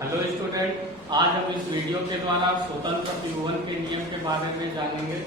Hello student, आज हम इस वीडियो के द्वारा स्वतंत्र व्युत्पन्न के नियम के बारे में जानेंगे।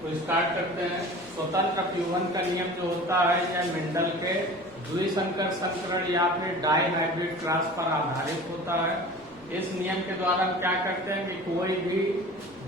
तो स्टार्ट करते हैं। स्वतंत्र व्युत्पन्न का नियम जो होता है यह मेंडल के द्विसंकर संकरण या फिर डाई हाइब्रिड क्रॉस पर आधारित होता है। इस नियम के द्वारा हम क्या करते हैं कि कोई भी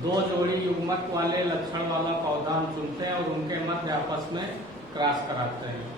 दो जोड़ी युग्मक वाले लक्षण वाला पौधा हम चुनते हैं और उनके मध्य आपस में क्रॉस कराते हैं।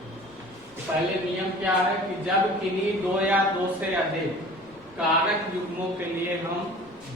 पहले नियम क्या है कि जब किन्हीं दो या दो से अधिक कारक युग्मों के लिए हम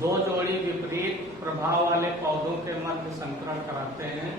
दो जोड़ी विपरीत प्रभाव वाले पौधों के मध्य संकरण कराते हैं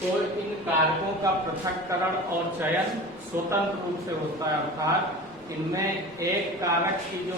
तो इन कारकों का पृथक्करण और चयन स्वतंत्र रूप से होता है, अर्थात इनमें एक कारक की जो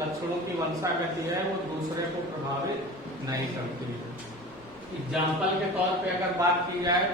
लक्षणों की वंशागति है वो दूसरे को प्रभावित नहीं करती है। एग्जाम्पल के तौर पे अगर बात की जाए,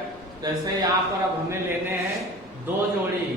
जैसे यहाँ पर अब हमें लेने हैं दो जोड़ी,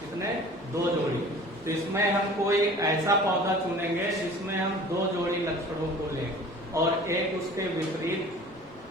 कितने? दो जोड़ी। तो इसमें हम कोई ऐसा पौधा चुनेंगे जिसमें हम दो जोड़ी लक्षणों को लें और एक उसके विपरीत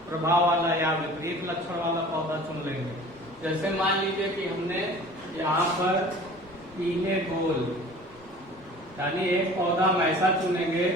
प्रभाव वाला या विपरीत लक्षण वाला पौधा चुन लेंगे। जैसे मान लीजिए कि हमने यहाँ पर पीले गोल, यानी एक पौधा हम ऐसा चुनेंगे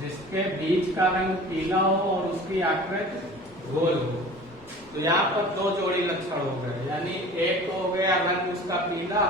जिसके बीज का रंग पीला हो और उसकी आकृति गोल हो। तो यहाँ पर दो जोड़ी लक्षण हो गए, यानी एक तो हो गया रंग उसका पीला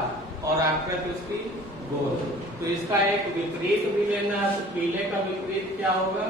और आकृति उसकी गोल। तो इसका एक विपरीत भी लेना है, तो पीले का विपरीत क्या होगा?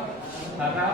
हरा,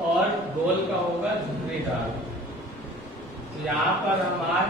और गोल का होगा झुर्रीदार। तो यहाँ पर हम आज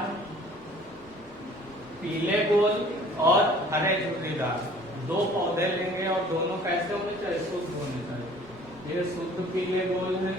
पीले गोल और हरे झुर्रीदार दो पौधे लेंगे और दोनों कैसे होने चाहिए? शुद्ध होने चाहिए। ये शुद्ध पीले गोल है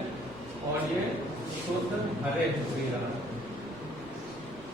और ये शुद्ध हरे झुर्रीदार।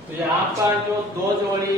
तो यहाँ पर जो दो जोड़ी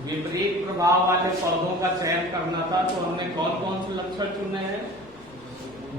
विपरीत प्रभाव वाले पौधों का चयन करना था, तो हमने कौन कौन से लक्षण चुने हैं?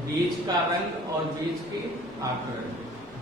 बीज का रंग और बीज की आकृति।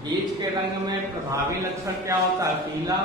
बीज के रंग में प्रभावी लक्षण क्या होता है? पीला।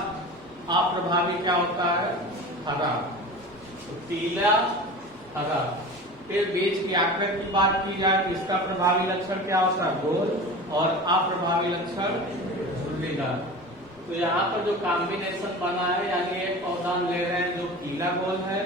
अप्रभावी क्या होता है? हरा। तो पीला, हरा। फिर बीज की आकृति की बात की जाए तो इसका प्रभावी लक्षण क्या होता है? गोल, और अप्रभावी लक्षण झुर्रीदार। तो यहाँ पर जो कॉम्बिनेशन बना है, यानी एक पौधा ले रहे हैं जो पीला गोल है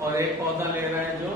और एक पौधा ले रहे हैं जो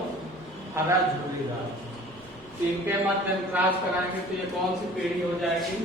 हरा झुर्रीदार। तो इनके मध्य हम क्रॉस कराएंगे तो ये कौन सी पीढ़ी हो जाएगी?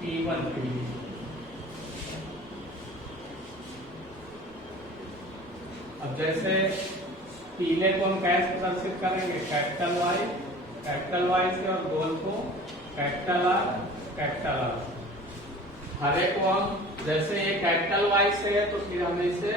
P1 पीढ़ी। अब जैसे पीले को हम कैसे प्रदर्शित करेंगे? कैपिटल वाई से, और गोल को कैपिटल आर। हरे को हम, जैसे ये कैपिटल वाई से है तो फिर हम इसे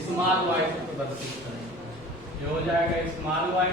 स्मॉल वाई से प्रदर्शित करेंगे। ये हो जाएगा स्मॉल वाई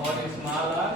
और स्मॉल आर।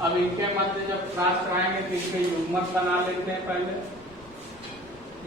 अब इनके मध्य जब क्रॉस कराएंगे तो इनके युग्मक बना लेते हैं। पहले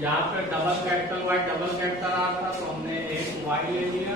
यहाँ पे double capital Y double capital R था तो हमने एक वाई ले लिया,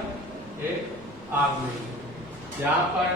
एक आर ले लिया। यहाँ पर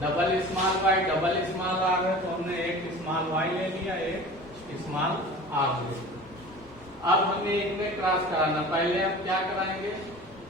double small Y double small R है तो हमने एक स्मॉल वाई ले लिया, एक स्मॉल आर ले लिया। अब हमें इनमें क्रॉस कराना, पहले हम क्या कराएंगे?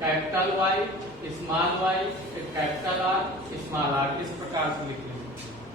कैपिटल वाई, स्मॉल वाई, फिर कैपिटल आर, स्मॉल आर, इस प्रकार से लिखेंगे।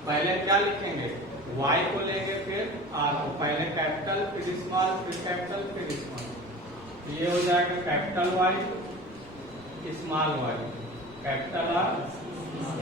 पहले क्या लिखेंगे? वाई को लेंगे फिर आर को, पहले कैपिटल फिर स्मॉल फिर कैपिटल फिर स्मॉल। ये हो जाएगा capital Y small Y, capital R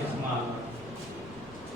small R.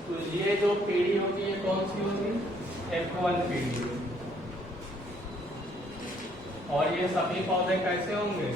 तो ये जो पीढ़ी होगी ये कौन सी होगी? F1 पीढ़ी। और ये सभी पौधे कैसे होंगे?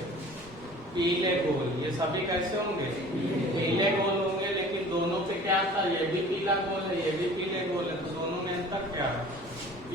पीले गोल। ये सभी कैसे होंगे? पीले गोल होंगे, लेकिन दोनों पे क्या था? ये भी पीला गोल है, ये भी पीले गोल है, तो दोनों में अंतर क्या है?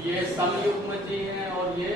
ये समयुग्मजी है और ये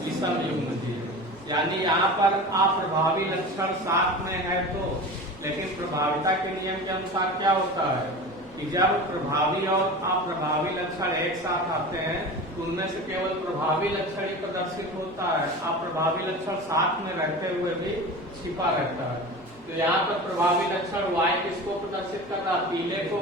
विषमयुग्मजी है। यानी यहाँ पर अप्रभावी लक्षण साथ में है तो, लेकिन प्रभाविता के नियम के अनुसार क्या होता है कि जब प्रभावी और अप्रभावी लक्षण एक साथ आते हैं तो उनमें से केवल प्रभावी लक्षण ही प्रदर्शित होता है, अप्रभावी लक्षण साथ में रहते हुए भी छिपा रहता है। तो यहाँ पर प्रभावी लक्षण वाई किसको प्रदर्शित कर रहा? पीले को,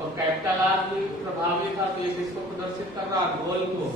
और कैपिटल आर भी प्रभावी था तो ये किसको प्रदर्शित कर रहा? गोल को।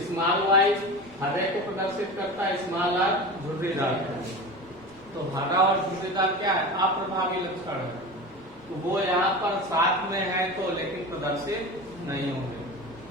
स्मॉल वाई हरे को प्रदर्शित करता है, स्मॉल आर झुर्रीदार। तो हरा और झुर्रीदार क्या है? अप्रभावी लक्षण है, तो वो यहाँ पर साथ में है तो लेकिन प्रदर्शित नहीं होंगे।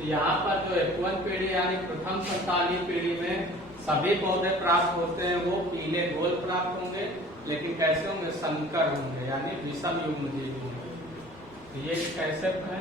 तो यहाँ पर जो F1 पीढ़ी यानी प्रथम संतानीय पीढ़ी में सभी पौधे प्राप्त होते हैं वो पीले गोल प्राप्त होंगे, लेकिन कैसे होंगे? संकर होंगे यानी विषम युग्मजीवी होंगे। तो ये कैसे है?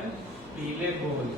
पीले गोल,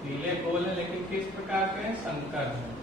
पीले गोल है लेकिन किस प्रकार के हैं? संकर है।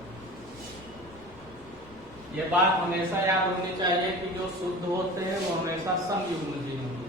ये बात हमेशा याद होनी चाहिए कि जो शुद्ध होते हैं वो हमेशा समयुग्मजीवी होंगे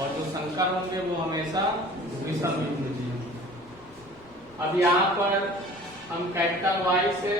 और जो संकर होंगे वो हमेशा विषम युग्मजीवी होंगे। अब यहाँ पर हम कैपिटल वाई से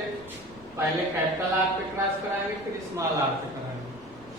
पहले कैपिटल आर पे क्रॉस कराएंगे, फिर स्मॉल आर पे कराएंगे,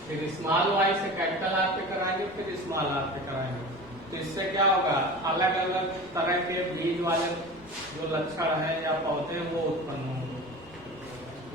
फिर स्मॉल वाई से कैपिटल आर पे कराएंगे, फिर स्मॉल आर पे कराएंगे। तो इससे क्या होगा? अलग अलग तरह के बीज वाले जो लक्षण है या पौधे वो उत्पन्न होंगे।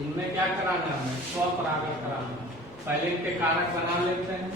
इनमें क्या कराना है? हमें स्वपरागण कराना। पहले इनके कारक बना लेते हैं।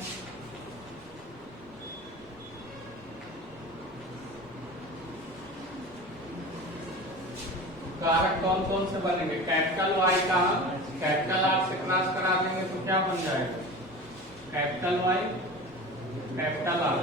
कारक कौन कौन से बनेंगे? कैपिटल वाई का कैपिटल आर से क्रॉस करा देंगे तो क्या बन जाएगा? Capital Y capital R.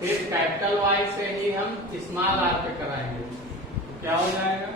फिर कैपिटल वाई से ही हम स्मॉल आर पे कराएंगे तो क्या हो जाएगा?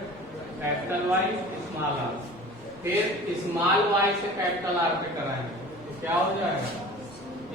Capital Y small R. फिर स्मॉल वाई से कैपिटल आर पे कराएंगे तो क्या हो जाएगा?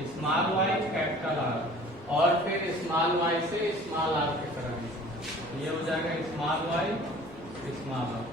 Small Y capital R. और फिर स्मॉल वाई से स्मॉल आर पे कराएंगे, ये हो जाएगा स्मॉल वाई स्मॉल आर।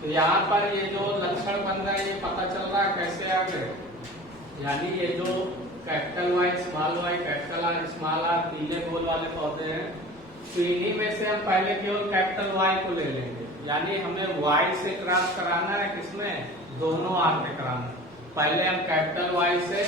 तो यहाँ पर ये जो लक्षण बन रहा है ये पता चल रहा है कैसे आ गए? यानी ये जो capital Y small Y capital R small R पीले गोल वाले पौधे हैं, तो इन्हीं में से हम पहले केवल कैपिटल वाई को ले लेंगे। यानी हमें वाई से क्रॉस कराना है, किसमें? दोनों आर पे कराना। पहले हम कैपिटल वाई से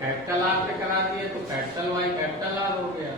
कैपिटल आर पे करा दिए तो कैपिटल वाई कैपिटल आर हो गया।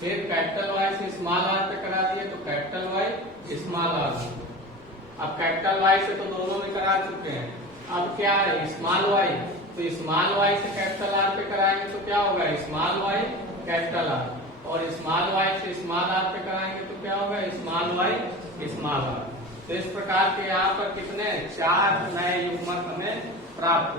फिर कैपिटल वाई से स्मॉल आर पे करा दिए तो कैपिटल वाई स्मॉल आर हो गया। अब कैपिटल वाई से तो दोनों में करा चुके हैं, अब क्या है? Small Y. तो स्मॉल वाई से कैपिटल आर पे कराएंगे तो क्या होगा? Small Y capital R. और स्मॉल वाई से स्मॉल आर पे कराएंगे तो क्या होगा? Small Y small R. तो इस प्रकार के यहाँ पर कितने 4 नए युग्मक हमें प्राप्त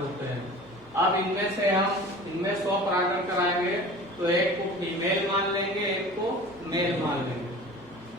होते हैं। अब इनमें से हम इनमें स्वपरागण कराएंगे तो एक को फीमेल मान लेंगे, एक को मेल मान लेंगे।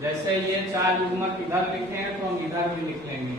जैसे ये 4 युग्मक इधर लिखे हैं तो हम इधर भी लिख लेंगे।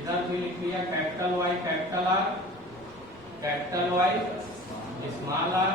इधर भी लिख लिया capital Y capital R, capital Y small R,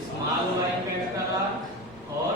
small Y capital R और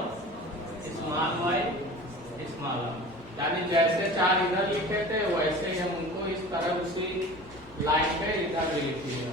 स्मॉल वाई स्मॉल आर। यानी जैसे 4 इधर लिखे थे वैसे ही हम उनको इस तरह उसी लाइन पे इधर भी लिख लिया।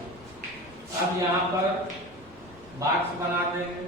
अब यहाँ पर बॉक्स बना देंगे।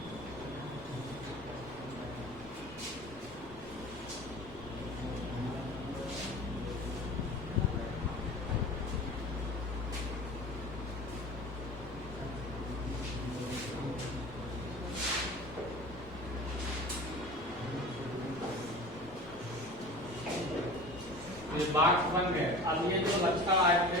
ये बॉक्स बन गए। अब ये जो लक्षण आए थे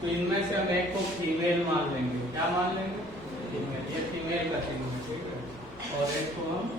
तो इनमें से हम एक को फीमेल मान लेंगे। क्या मान लेंगे? फीमेल। ये फीमेल का चिन्ह है, ठीक है। और एक को हम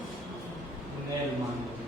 मेल मान लेंगे।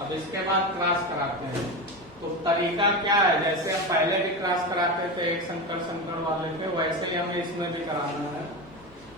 अब इसके बाद क्रॉस कराते हैं। तो तरीका क्या है? जैसे हम पहले भी क्रॉस कराते थे एक संकर संकर वाले पे, वैसे ही हमें इसमें भी कराना है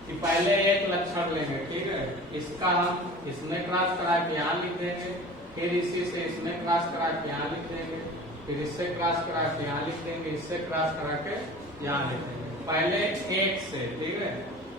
कि पहले एक लक्षण लेंगे, ठीक है। इसका हम इसमें क्रॉस करा के यहाँ लिख देंगे, फिर इसी से इसमें क्रॉस करा के यहाँ लिख देंगे, फिर इससे क्रॉस करा के यहाँ लिख देंगे, इससे क्रॉस करा के यहाँ लिख देंगे। पहले एक से, ठीक है।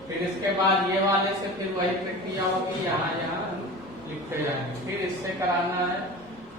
फिर इसके बाद ये वाले से फिर वही प्रक्रिया होगी, यहाँ यहाँ लिखते जाएंगे। फिर इससे कराना है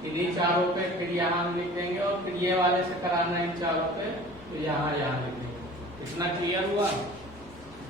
इन्हीं चारों पे, फिर यहाँ लिख देंगे, और फिर ये वाले से कराना है इन चारों पे, तो यहाँ यहाँ लिख देंगे। इतना क्लियर हुआ?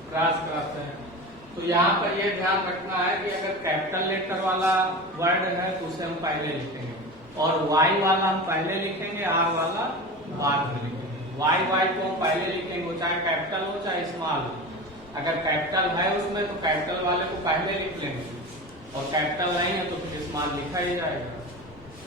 क्रॉस कराते हैं तो यहाँ पर ये ध्यान रखना है कि अगर कैपिटल लेटर वाला वर्ड है तो उसे हम पहले लिखेंगे, और वाई वाला हम पहले लिखेंगे, आर वाला बाद में लिखेंगे। वाई वाई को हम पहले लिखेंगे, चाहे कैपिटल हो चाहे स्मॉल हो। अगर कैपिटल है उसमें तो कैपिटल वाले को पहले लिख लेंगे, और कैपिटल नहीं है तो फिर स्मॉल लिखा ही जाएगा।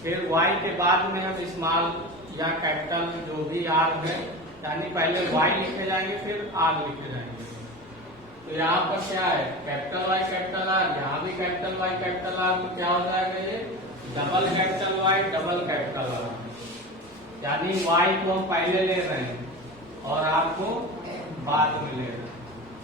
फिर वाई के बाद में हम स्मॉल या कैपिटल जो भी आर है यानी पहले y लिखे जाएंगे फिर r लिखे जाएंगे। तो यहाँ पर क्या है, कैपिटल Y कैपिटल R, यहाँ भी कैपिटल Y कैपिटल R, तो क्या हो जाएगा ये double capital Y double capital R, यानी y को हम पहले ले रहे हैं और r को बाद में ले रहे हैं,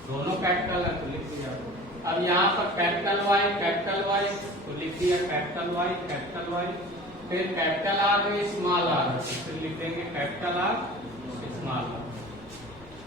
दोनों कैपिटल है तो लिख दिया। अब यहाँ पर कैपिटल Y तो लिख दिया कैपिटल Y, फिर कैपिटल R में स्मॉल r, फिर लिखेंगे कैपिटल R स्मॉल r,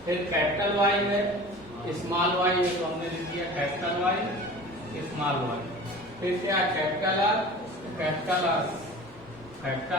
फिर कैपिटल Y में स्मॉल y है तो हमने लिख दिया कैपिटल Y स्मॉल y, फिर क्या capital R capital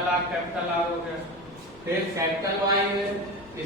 R capital R हो गया, फिर कैपिटल Y में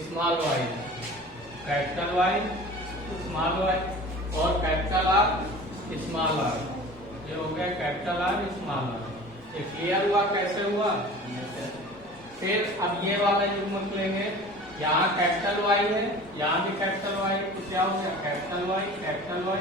small y capital Y small y और कैपिटल R स्मॉल r, ये हो गया कैपिटल R स्मॉल r। ये क्लियर हुआ कैसे हुआ। फिर अब ये वाला युग्मक लेंगे, यहाँ कैपिटल Y है, यहाँ भी कैपिटल Y है, तो क्या हो गया कैपिटल Y,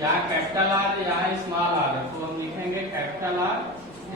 यहाँ कैपिटल R, यहाँ स्मॉल r है, तो हम लिखेंगे कैपिटल R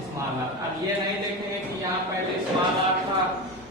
स्मॉल r। अब ये नहीं देखेंगे कि यहाँ पहले स्मॉल r था,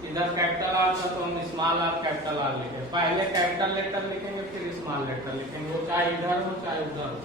इधर कैपिटल R था, तो हम स्मॉल r कैपिटल R लिखे, पहले कैपिटल लेटर लिखेंगे फिर स्मॉल लेटर लिखेंगे, वो चाहे इधर हो चाहे उधर हो।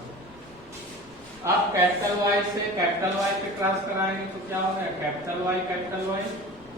अब कैपिटल Y से कैपिटल Y पे क्रॉस कराएंगे तो क्या होगा कैपिटल Y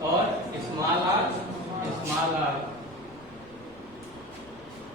और स्मॉल r,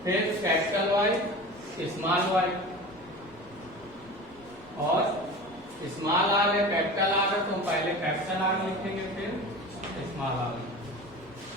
फिर कैपिटल Y स्मॉल y और स्मॉल r है, कैपिटल R है, तो पहले कैपिटल R लिखेंगे फिर स्मॉल r,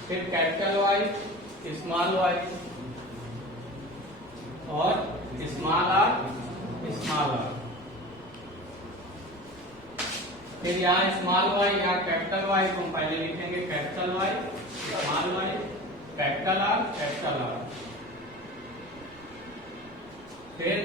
फिर कैपिटल Y स्मॉल y और स्मॉल r, फिर यहाँ स्मॉल y यहाँ कैपिटल Y को हम पहले लिखेंगे capital Y small y capital R, फिर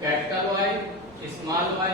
capital Y small y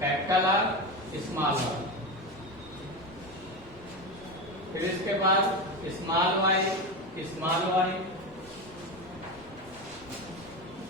capital R small r, फिर इसके बाद स्मॉल y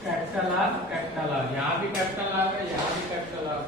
कैपिटल R, यहाँ भी कैपिटल R है, यहाँ भी कैपिटल R,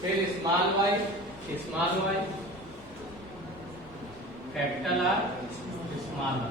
फिर small y capital R small r,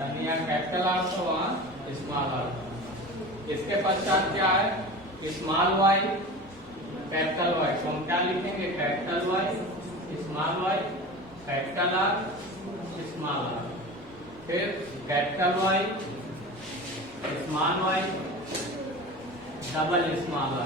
यानी यहाँ कैपिटल R तो वहाँ स्मॉल r। इसके पश्चात क्या है स्मॉल y कैपिटल Y, तो हम क्या लिखेंगे capital Y small y capital R small r, फिर capital Y small y double small r,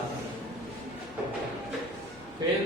फिर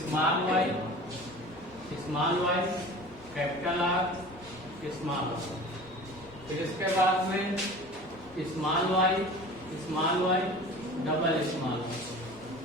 small y capital R small r, फिर इसके बाद में small y double small r।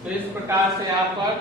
तो इस प्रकार से यहाँ पर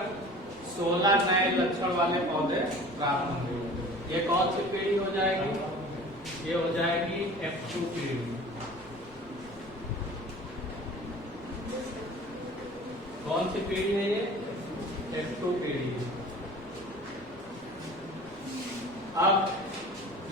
16 नए लक्षण वाले पौधे प्राप्त होंगे। ये कौन सी पीढ़ी हो जाएगी, ये हो जाएगी F2 पीढ़ी। कौन सी पीढ़ी है ये F2 पीढ़ी। अब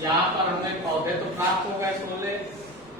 यहाँ पर हमें पौधे तो प्राप्त हो गए 16,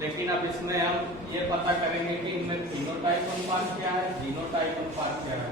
लेकिन अब इसमें हम ये पता करेंगे कि इनमें फिनोटाइप अनुपात क्या है, जीनोटाइप अनुपात क्या है।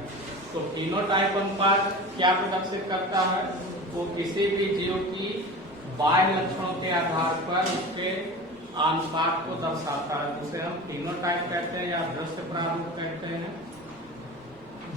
तो फिनोटाइप अनुपात क्या प्रदर्शित करता है, वो किसी भी जीव की बाह्य लक्षणों के आधार पर उसके अनुपात को दर्शाता है, उसे हम फिनोटाइप कहते हैं या दृश्य प्रारूप कहते हैं।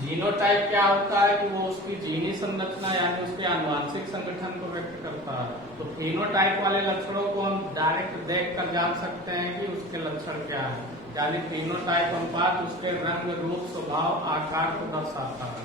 जीनोटाइप क्या होता है कि वो उसकी जीनी संरचना यानी उसके आनुवांशिक संगठन को व्यक्त करता है। तो फिनोटाइप वाले लक्षणों को हम डायरेक्ट देखकर जान सकते हैं कि उसके लक्षण क्या है, यानी फिनोटाइप अनुपात उसके रंग, रूप, स्वभाव, आकार को दर्शाता है।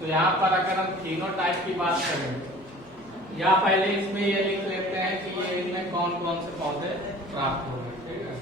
तो यहाँ पर अगर हम फिनोटाइप की बात करें या पहले इसमें ये लिख लेते हैं कि ये इनमें कौन कौन से पौधे प्राप्त हो गए, ठीक है।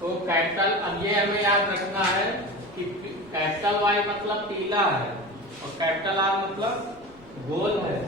तो कैपिटल, अब ये हमें याद रखना है कि कैपिटल Y मतलब पीला है और कैपिटल R मतलब गोल है,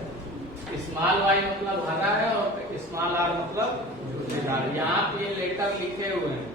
स्मॉल y मतलब हरा है और स्मॉल r मतलब झुर्रीदार। यहाँ पे ये लेटर लिखे हुए हैं,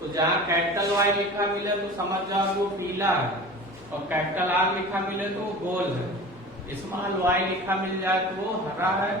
तो जहाँ कैपिटल Y लिखा मिले तो समझ जाओ वो पीला है और कैपिटल R लिखा मिले तो वो गोल है। स्मॉल y लिखा मिल जाए तो वो हरा है,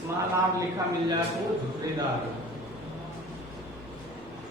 स्मॉल r लिखा मिल जाए तो वो झुर्रीदार है।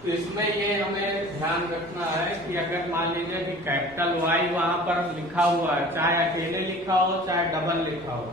तो इसमें ये हमें ध्यान रखना है कि अगर मान लीजिए कि कैपिटल Y वहां पर लिखा हुआ है, चाहे अकेले लिखा हो चाहे डबल लिखा हो,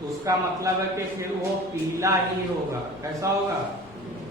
तो उसका मतलब है कि फिर वो पीला ही होगा। कैसा होगा?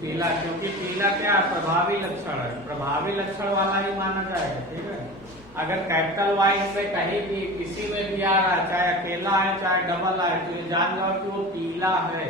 पीला, क्योंकि पीला क्या है? प्रभावी लक्षण है, प्रभावी लक्षण वाला ही माना जाएगा। ठीक है, अगर कैपिटल वाई में कहीं भी किसी में भी आ रहा है, चाहे अकेला है चाहे डबल है, तो ये जान लो कि वो पीला है।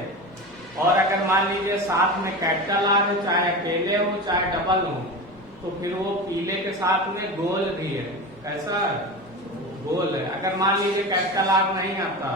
और अगर मान लीजिए साथ में कैपिटल आर है, चाहे अकेले हो चाहे डबल हो, तो फिर वो पीले के साथ में गोल भी है। कैसा है? गोल है। अगर मान लीजिए कैपिटल आर नहीं आता,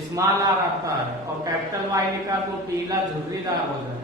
स्मॉल आर आता है और कैपिटल वाई लिखा, तो पीला झुर्रीदार हो जाए।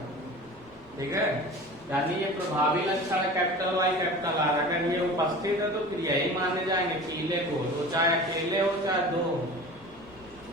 ठीक है, यानी ये प्रभावी लक्षण है कैपिटल वाई कैपिटल आर। अगर ये उपस्थित है तो फिर यही माने जाएंगे पीले गोल, वो चाहे अकेले हो चाहे दो हो।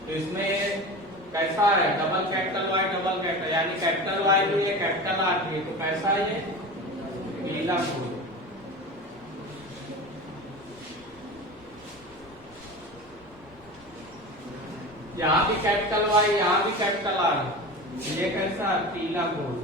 तो इसमें कैसा है? Double capital Y double capital, यानी कैपिटल वाई भी है कैपिटल आर भी है, तो कैसा है? ये पीला गोल। यहाँ भी कैपिटल वाई, यहाँ भी कैपिटल आर, ये कैसा? पीला गोल।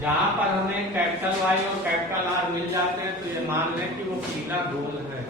जहां पर हमें कैपिटल वाई और कैपिटल आर मिल जाते हैं तो ये मान लें कि वो पीला गोल है।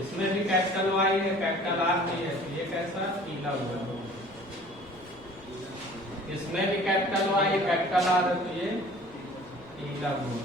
इसमें भी कैपिटल वाई है कैपिटल आर भी है, तो ये कैसा? पीला गोल। इसमें भी कैपिटल वाई कैपिटल आर है, तो ये पीला गोल।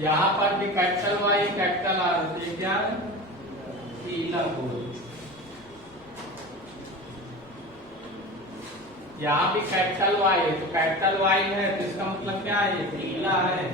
यहाँ पर भी कैपिटल वाई कैपिटल आर है, तो ये क्या है? पीला गोल। यहाँ भी कैपिटल वाई है, तो कैपिटल वाई है तो इसका मतलब क्या है? ये पीला है।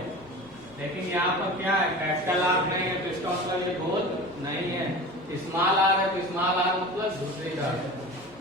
लेकिन यहाँ पर क्या है? कैपिटल आर नहीं है, तो इसका मतलब ये गोल नहीं है। स्मॉल आर है तो स्मॉल आर मतलब झुर्रीदार।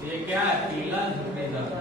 ये क्या है? पीला झुर्रीदार।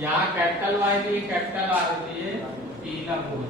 यहाँ कैपिटल वाई भी कैपिटल आर है, ये पीला गोल।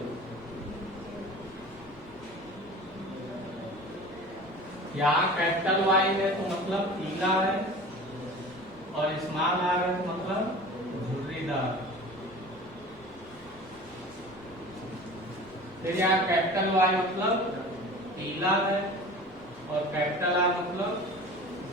यहाँ कैपिटल वाई है तो मतलब पीला है, और स्मॉल आर है तो मतलब झुर्रीदार। फिर यहाँ कैपिटल वाई मतलब पीला है और कैपिटल आर मतलब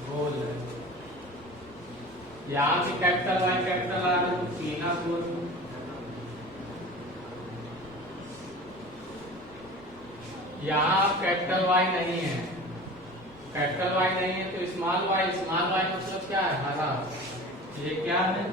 गोल है। यहाँ भी कैपिटल वाई कैपिटल आर है तो पीला गोल। यहाँ कैपिटल वाई नहीं है, कैपिटल वाई नहीं है तो स्मॉल वाई मतलब क्या है? हरा। ये क्या है?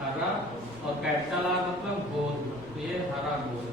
हरा। और कैपिटल आर मतलब गोल, तो ये हरा गोल।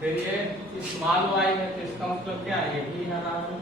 फिर ये स्मॉल वाई है तो इसका मतलब क्या है? ये भी हरा है।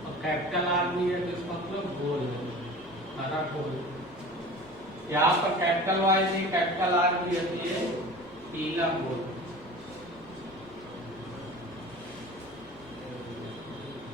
और कैपिटल आर भी है तो इसका मतलब गोल है, हरा गोल। यहाँ पर कैपिटल वाई भी कैपिटल आर भी है, तो ये पीला गोल।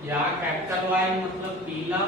यहाँ कैपिटल वाई मतलब पीला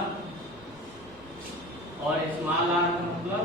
और स्मॉल आर मतलब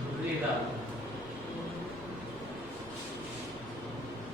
झुर्रीदार।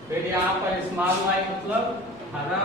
फिर यहाँ पर स्मॉल वाई मतलब हरा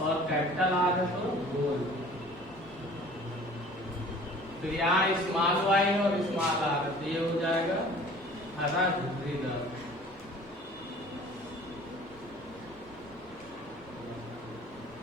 और कैपिटल आर है तो गोल। फिर यहाँ स्मॉल वाई और स्मॉल आर है, तो ये हो जाएगा हरा झुर्रीदार।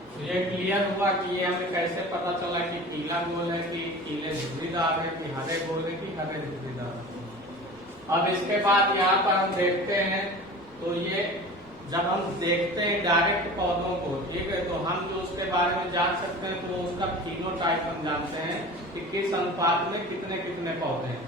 तो ये क्लियर हुआ कि ये हमें कैसे पता चला कि पीला गोल है कि पीले झुर्रीदार है कि हरे गोल है कि हरे झुर्रीदार। अब इसके बाद यहाँ पर हम देखते हैं, तो ये जब हम देखते हैं डायरेक्ट पौधों को, ठीक है, तो हम जो उसके बारे में जान सकते हैं तो उसका फिनोटाइप हम जानते हैं कि किस अनुपात में कितने कितने पौधे हैं।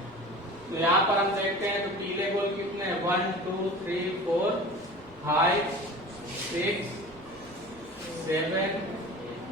तो यहाँ पर हम देखते हैं तो पीले गोल कितने? 1 2 3 4 5 6 7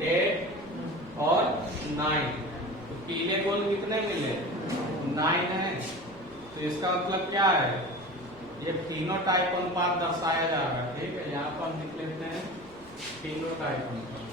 8 और 9। तो पीले गोल कितने मिले? 9 है। तो इसका मतलब क्या है? ये फिनोटाइप अनुपात दर्शाया जा रहा है। ठीक है, यहाँ पर हम लिख लेते हैं फिनोटाइप अनुपात।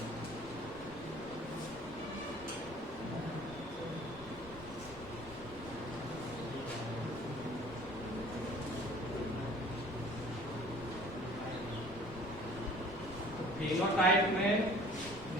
फिनोटाइप में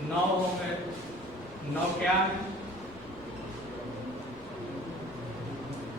9 हो गए। 9 क्या है?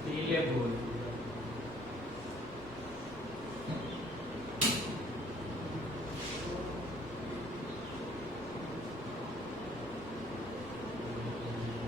पीले गोल।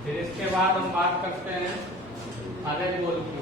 फिर इसके बाद हम बात करते हैं हरे गोल की।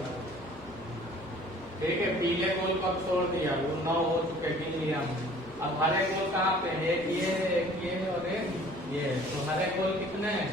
ठीक है, पीले गोल को अब छोड़ दिया, वो 9 हो चुके, गिन लिया हमने। अब हरे गोल कहाँ पे है? एक ये है, एक ये है और एक ये है। तो हरे गोल कितने हैं?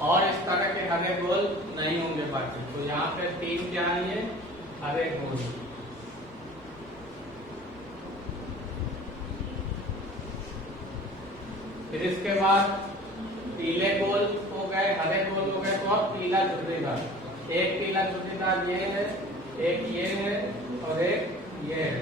और इस तरह के हरे गोल नहीं होंगे बाकी। तो यहाँ पे 3 क्या है? ये हरे गोल। फिर इसके बाद पीले गोल हो गए, हरे गोल हो गए, तो अब पीला झुर्रीदार। एक पीला झुर्रीदार ये है, एक ये है और एक ये है।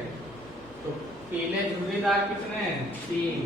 तो पीले झुर्रीदार कितने हैं? 3।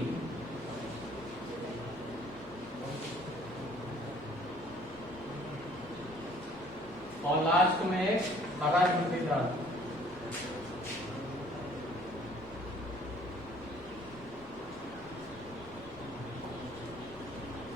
और लास्ट में एक हरा झुर्रीदार।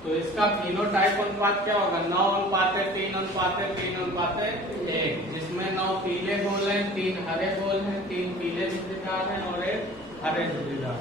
तो इसका फिनोटाइप अनुपात क्या होगा? 9:3:3:3:1, जिसमें 9 पीले गोल हैं, 3 हरे गोल हैं, 3 पीले झुर्रीदार हैं और एक हरे झुर्रीदार।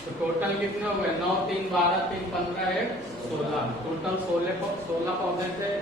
तो टोटल कितने हो गए? 9 3 12 3 15 1 16, टोटल 16 पौधे थे।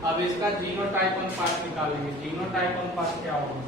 अब इसका जीनोटाइप अनुपात निकालेंगे। जीनोटाइप अनुपात क्या होगा?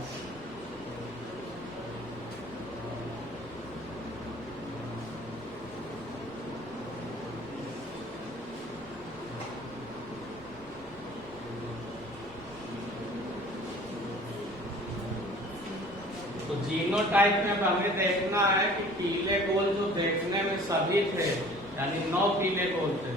तो जीनोटाइप में हमें देखना है कि पीले गोल जो देखने में सभी थे, यानी 9 पीले गोल थे,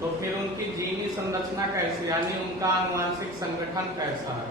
तो फिर उनकी जीनी संरचना कैसी, यानी उनका आनुवंशिक संगठन कैसा है,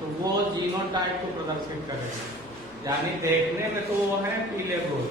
तो वो जीनोटाइप को प्रदर्शित करेगा। यानी देखने में तो वो है पीले गोल,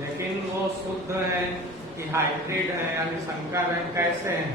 लेकिन वो शुद्ध है कि हाइब्रिड है, यानी संकर है, कैसे हैं,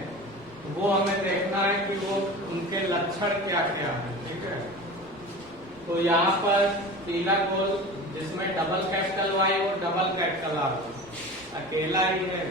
तो वो हमें देखना है कि वो उनके लक्षण क्या क्या है। ठीक है, तो यहाँ पर पीला गोल जिसमें डबल कैपिटल वाई और डबल कैपिटल आर अकेला ही है,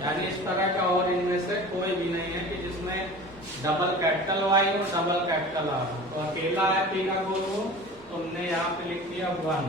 यानी इस तरह का और इनमें से कोई भी नहीं है कि जिसमें डबल कैपिटल वाई और डबल कैपिटल आर। तो अकेला है पीला गोल वो, तो हमने यहाँ पे लिख दिया 1।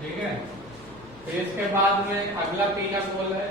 ठीक है, फिर इसके बाद में अगला पीला गोल है,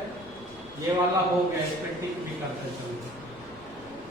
ये वाला हो गया, इस पे टिक भी करते चलते।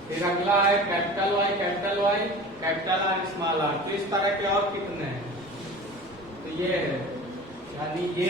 फिर अगला है capital Y capital R small R. तो इस तरह के और कितने हैं? तो ये है, यानी ये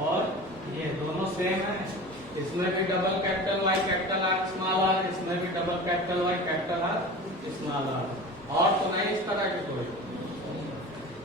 और ये दोनों सेम है। इसमें भी double capital Y capital R small R, इसमें भी double capital Y capital R small R. और तो नहीं इस तरह के कोई।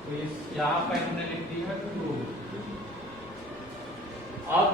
तो इस यहाँ पे हमने लिख दी है 2। अब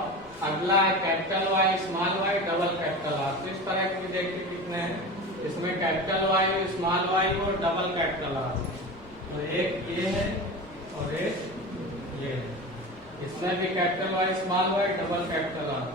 अगला है capital Y small Y double capital R. तो इस तरह के देखिए कितने हैं, इसमें कैपिटल वाई स्मॉल वाई और डबल कैपिटल आर। तो एक ये है और एक ये है। इसमें भी capital Y small Y double capital R,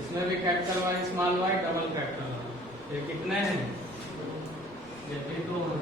इसमें भी capital Y small Y double capital R. ये कितने हैं? ये भी 2 है।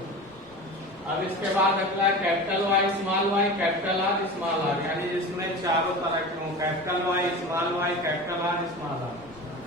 अब इसके बाद अगला है capital Y small Y capital R small R, यानी इसमें चारों तरह के हों, capital Y small Y capital R small R.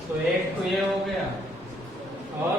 तो एक तो ये हो गया और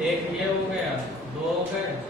एक ये हो गया, 2 हो गए,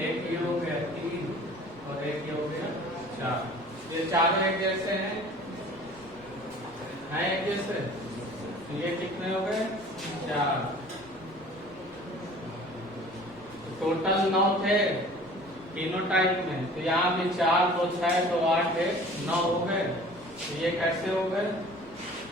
एक ये हो गया 3 और एक ये हो गया 4। ये चारों एक जैसे हैं एक जैसे। तो ये कितने हो गए? 4। तो टोटल 9 थे फिनोटाइप में। तो यहाँ भी 4 2 6 2 8 1 9 हो गए। तो ये कैसे हो गए?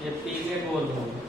ये पीले गोल हो गए।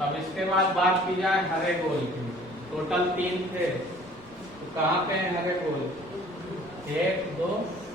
अब इसके बाद बात की जाए हरे गोल की। टोटल 3 थे, तो कहाँ पे है हरे गोल? 1 2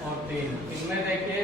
और 3। इनमें देखिए,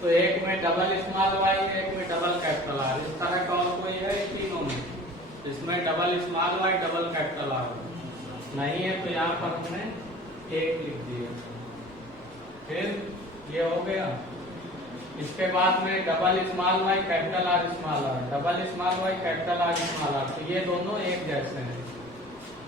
तो एक में डबल स्मॉल वाई, एक में डबल कैपिटल आर। इस तरह का और कोई है इन तीनों में? इसमें double small Y double capital R नहीं है, तो यहाँ पर हमने 1 लिख दिया। फिर ये हो गया। इसके बाद में double small Y capital R small R, double small Y capital R small R. तो ये दोनों एक जैसे हैं,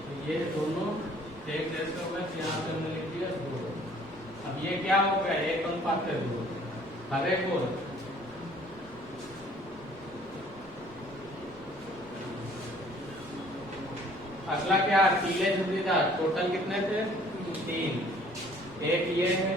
तो ये दोनों एक जैसे हो गए। तो यहाँ पे हमने लिख दिया 2। अब ये क्या हो गया? 1:2 हरे गोल। अगला क्या है? पीले झुर्रीदार। टोटल कितने थे? 3। एक ये है,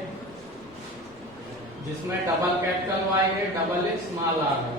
जिसमें डबल कैपिटल वाई है, डबल स्मॉल आर है,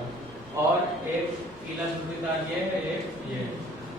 और एक पीला जुड़ीदार ये है, एक ये।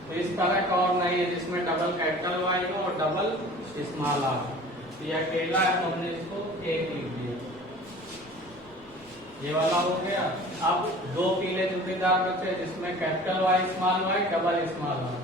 तो इस तरह का और नहीं है जिसमें डबल कैपिटल वाई हो और डबल स्मॉल आर। तो ये अकेला है तो हमने इसको एक लिख दिया, ये वाला हो गया। अब दो पीले जुड़ीदार बचे जिसमें capital Y small Y double small R,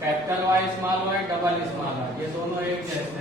capital Y small Y double small R, ये दोनों एक जैसे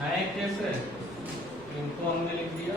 हैं एक जैसे, इनको हमने लिख दिया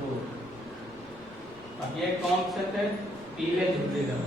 दो। अब ये कौन से थे? पीले जुड़ीदार।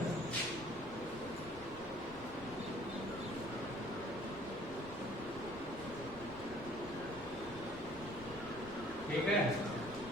ठीक है।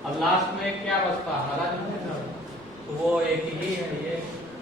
अब लास्ट में क्या बचता? हरा जुड़ीदार, तो वो एक ही है, ये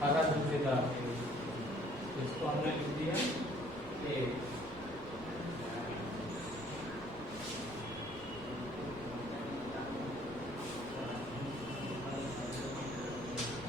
हरा जुड़ीदार, इसको हमने लिख दिया एक।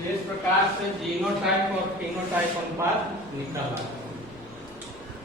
इस प्रकार से जीनोटाइप और फिनोटाइप अनुपात निकाला।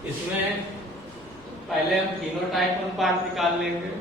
इसमें पहले हम फिनोटाइप अनुपात निकाल लेंगे,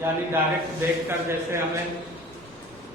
यानी डायरेक्ट देखकर, जैसे हमें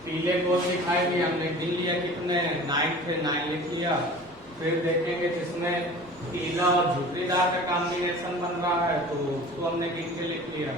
पीले गोल दिखाई दिए, हमने गिन लिया कितने 9 थे, 9 लिख लिया। फिर देखेंगे जिसमें पीला और झुर्रीदार का कॉम्बिनेशन बन रहा है तो उसको हमने गिन के लिख लिया।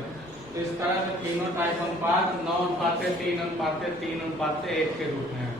तो इस तरह से फिनोटाइप अनुपात 9:3:3:3:1 के रूप में है।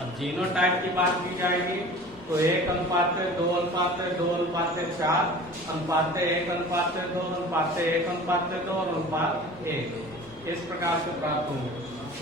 अब जीनोटाइप की बात की जाएगी तो 1:2:2:2:4 1:1:2 और 1:1 इस प्रकार से प्राप्त होंगे।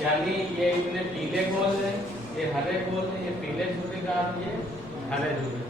यानी ये इतने पीले गोल है, ये हरे गोल है, ये पीले झुर्रीदार, ये हरे झुर्री।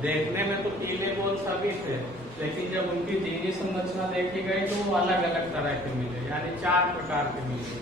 देखने में तो पीले गोल सभी थे, लेकिन जब उनकी जीनी संरचना देखी गई तो वो अलग अलग तरह के मिले, यानी 4 प्रकार के मिले।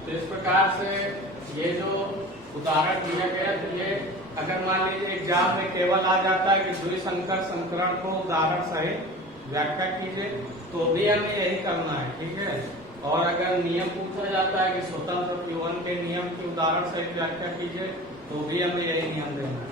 तो इस प्रकार से ये जो उदाहरण दिया गया, तो ये अगर मान लीजिए एग्जाम में केवल आ जाता है कि द्विसंकर संकरण को उदाहरण सहित व्याख्या कीजिए, तो भी हमें यही करना है। ठीक है। और अगर नियम पूछा जाता है कि स्वतंत्र प्यूवन के नियम की उदाहरण सहित व्याख्या कीजिए, तो भी हमें यही नियम देना है।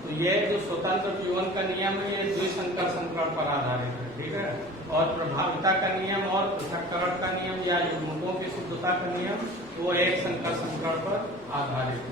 तो ये जो स्वतंत्र प्यूवन का नियम है, ये द्विसंकर संकरण पर आधारित है। ठीक है। और प्रभाविता का नियम और पृथक्करण का नियम या युग्मकों की शुद्धता का नियम वो एक संकर संकरण पर आधारित है।